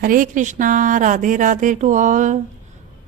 Hare Krishna, Radhe Radhe to all.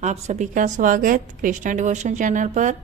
आप सभी का स्वागत कृष्णा डिवोशन चैनल पर।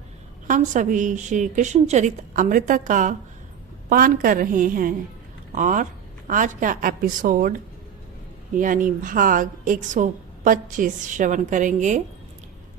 हम सभी श्री कृष्ण चरित अमृत का पान कर रहे हैं और आज का एपिसोड यानी भाग 125 श्रवण करेंगे।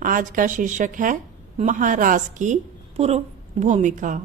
आज का शीर्षक है महाराज की पूर्व भूमिका।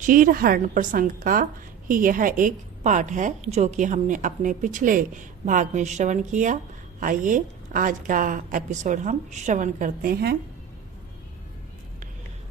चीरहरण प्रसंग का ही यह एक पाठ है जो कि हमने अपने पिछले भाग में श्रवण किया। आइए आज का एपिसोड हम श्रवण करते हैं।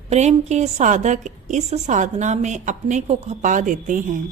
प्रेम के साधक इस साधना में अपने को खपा देते हैं।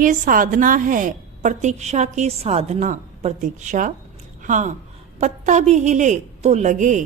ये साधना है प्रतीक्षा की साधना। प्रतीक्षा, हाँ, पत्ता भी हिले तो लगे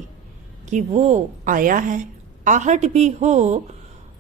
कि वो आया है, आहट भी हो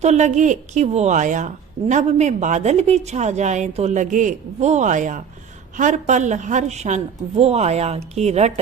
तो लगे कि वो आया, नभ में बादल भी छा जाएं तो लगे वो आया, हर पल हर क्षण वो आया की रट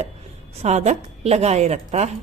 साधक लगाए रखता है।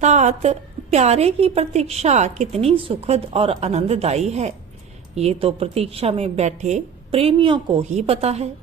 तात प्यारे की प्रतीक्षा कितनी सुखद और आनंददायी है, ये तो प्रतीक्षा में बैठे प्रेमियों को ही पता है।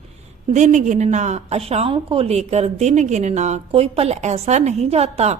दिन गिनना, आशाओं को लेकर दिन गिनना, कोई पल ऐसा नहीं जाता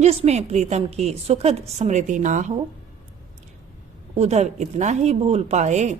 जिसमें प्रीतम की सुखद स्मृति ना हो। उद्धव इतना ही भूल पाए।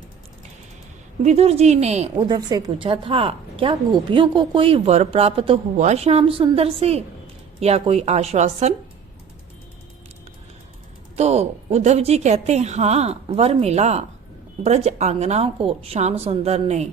विदुर जी ने उद्धव से पूछा था, क्या गोपियों को कोई वर प्राप्त हुआ श्याम सुंदर से या कोई आश्वासन? तो उद्धव जी कहते, हाँ, वर मिला। ब्रज आंगनाओं को श्याम सुंदर ने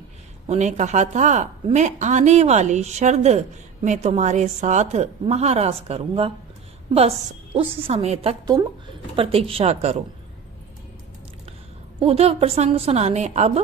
उन्हें कहा था, मैं आने वाली शरद में तुम्हारे साथ महारास करूंगा, बस उस समय तक तुम प्रतीक्षा करो। उद्धव प्रसंग सुनाने अब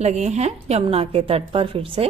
लगे हैं यमुना के तट पर। फिर से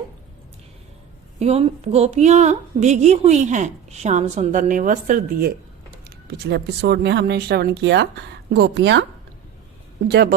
गोपियां भीगी हुई हैं, श्याम सुंदर ने वस्त्र दिए। पिछले एपिसोड में हमने श्रवण किया, गोपियां जब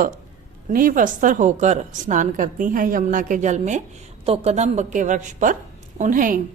निवस्त्र होकर स्नान करती हैं यमुना के जल में तो कदम्ब के वृक्ष पर उन्हें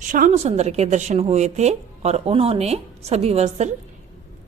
श्याम सुंदर के दर्शन हुए थे और उन्होंने सभी वस्त्र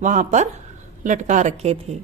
वहां पर लटका रखे थे।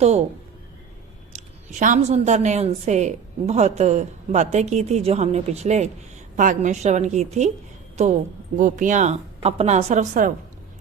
तो श्याम सुंदर ने उनसे बहुत बातें की थी जो हमने पिछले भाग में श्रवण की थी। तो गोपियां अपना सर्व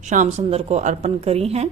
श्याम सुंदर को अर्पण करी हैं।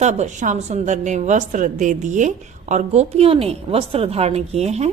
तब श्याम सुंदर ने वस्त्र दे दिए और गोपियों ने वस्त्र धारण किए हैं।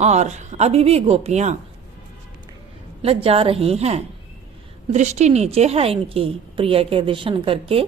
और अभी भी गोपियां लज्जा रही हैं, दृष्टि नीचे है इनकी। प्रिय के दर्शन करके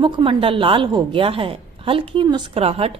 मुखमंडल लाल हो गया है, हल्की मुस्कुराहट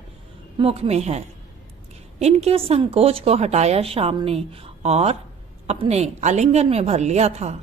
मुख में है। इनके संकोच को हटाया श्याम ने और अपने आलिंगन में भर लिया था।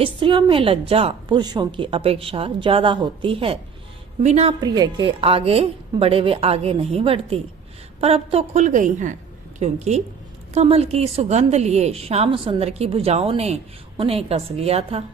स्त्रियों में लज्जा पुरुषों की अपेक्षा ज्यादा होती है। बिना प्रिय के आगे बढ़े वे आगे नहीं बढ़ती, पर अब तो खुल गई हैं, क्योंकि कमल की सुगंध लिए श्याम सुंदर की भुजाओं ने उन्हें कस लिया था।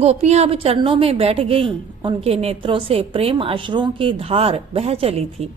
गोपियां अब चरणों में बैठ गईं। उनके नेत्रों से प्रेम अश्रुओं की धार बह चली थी।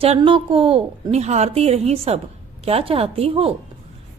चरणों को निहारती रही सब। क्या चाहती हो?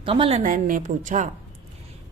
कमल नयन ने पूछा।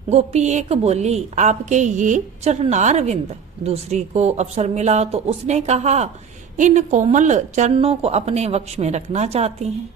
गोपी एक बोली, आपके ये चरणारविंद। दूसरी को अवसर मिला तो उसने कहा, इन कोमल चरणों को अपने वक्ष में रखना चाहती हैं,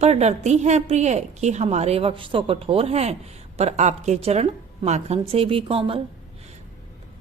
पर डरती हैं प्रिय कि हमारे वक्ष तो कठोर हैं, पर आपके चरण माखन से भी कोमल।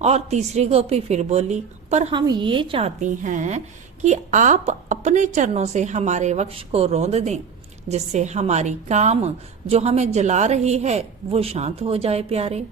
और तीसरी गोपी फिर बोली, पर हम ये चाहती हैं कि आप अपने चरणों से हमारे वक्ष को रौंद दें, जिससे हमारी काम जो हमें जला रही है वो शांत हो जाए प्यारे।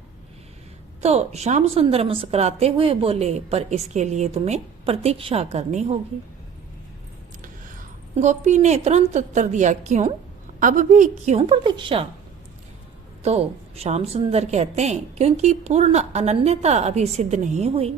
तो श्याम सुंदर मुस्कुराते हुए बोले, पर इसके लिए तुम्हें प्रतीक्षा करनी होगी। गोपी ने तुरंत उत्तर दिया, क्यों? अब भी क्यों प्रतीक्षा? तो श्याम सुंदर कहते हैं, क्योंकि पूर्ण अनन्यता अभी सिद्ध नहीं हुई।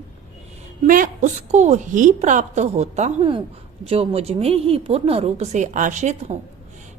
मैं उसको ही प्राप्त होता हूँ जो मुझ में ही पूर्ण रूप से आश्रित हो।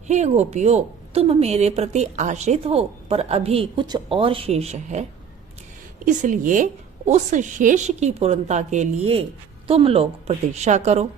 हे गोपियों, तुम मेरे प्रति आश्रित हो, पर अभी कुछ और शेष है। इसलिए उस शेष की पूर्णता के लिए तुम लोग प्रतीक्षा करो।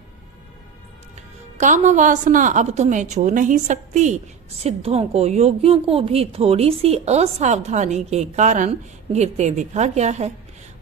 काम वासना अब तुम्हें छू नहीं सकती। सिद्धों को, योगियों को भी थोड़ी सी असावधानी के कारण गिरते दिखा गया है,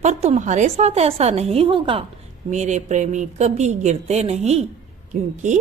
पर तुम्हारे साथ ऐसा नहीं होगा। मेरे प्रेमी कभी गिरते नहीं, क्योंकि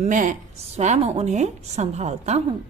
मैं स्वयं उन्हें संभालता हूँ।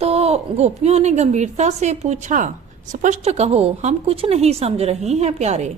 तो गोपियों ने गंभीरता से पूछा, स्पष्ट कहो, हम कुछ नहीं समझ रही हैं प्यारे।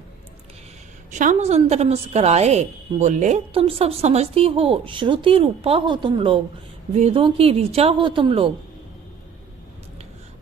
श्याम सुंदर मुस्कुराए, बोले, तुम सब समझती हो, श्रुति रूपा हो तुम लोग, वेदों की ऋचा हो तुम लोग।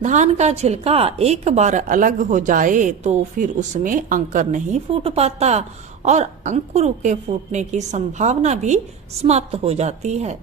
धान का छिलका एक बार अलग हो जाए तो फिर उसमें अंकुर नहीं फूट पाता और अंकुर के फूटने की संभावना भी समाप्त हो जाती है।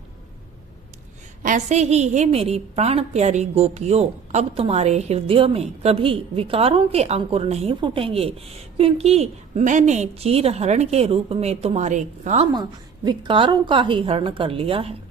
ऐसे ही है मेरी प्राण प्यारी गोपियों, अब तुम्हारे हृदयों में कभी विकारों के अंकुर नहीं फूटेंगे, क्योंकि मैंने चीर हरण के रूप में तुम्हारे काम विकारों का ही हरण कर लिया है।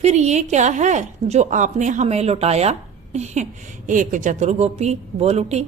फिर ये क्या है जो आपने हमें लौटाया? एक चतुर गोपी बोल उठी।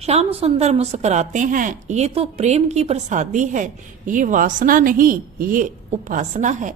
श्याम सुंदर मुस्कुराते हैं, ये तो प्रेम की प्रसादी है, ये वासना नहीं, ये उपासना है,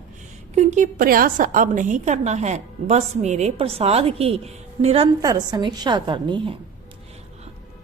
क्योंकि प्रयास अब नहीं करना है, बस मेरे प्रसाद की निरंतर समीक्षा करनी है।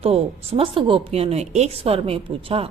तो समस्त गोपियों ने एक स्वर में पूछा,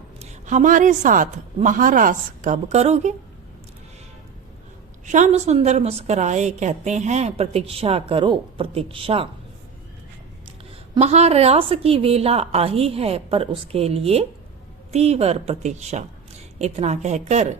हमारे साथ महारास कब करोगे? श्याम सुंदर मुस्कुराए, कहते हैं, प्रतीक्षा करो, प्रतीक्षा। महारास की वेला आई है, पर उसके लिए तीव्र प्रतीक्षा। इतना कहकर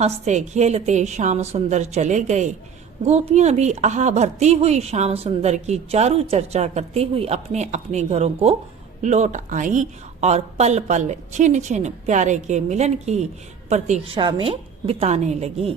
हंसते खेलते श्याम सुंदर चले गए। गोपियां भी आह भरती हुई श्याम सुंदर की चारू चर्चा करती हुई अपने अपने घरों को लौट आईं और पल पल छिन छिन प्यारे के मिलन की प्रतीक्षा में बिताने लगी।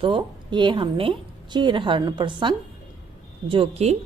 तो ये हमने चीरहरण प्रसंग, जो कि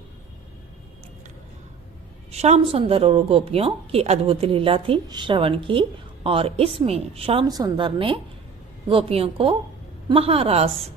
श्याम सुंदर और गोपियों की अद्भुत लीला थी, श्रवण की। और इसमें श्याम सुंदर ने गोपियों को महारास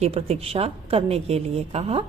की प्रतीक्षा करने के लिए कहा।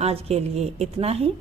आज के लिए इतना ही।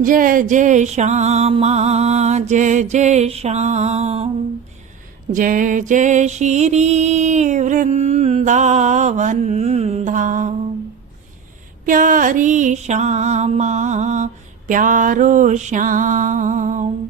जय जय श्यामा, जय जय श्याम, जय जय श्री वृंदावन धाम। प्यारी श्यामा, प्यारो श्याम,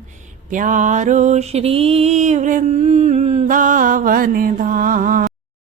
प्यारो श्री वृंदावन धाम।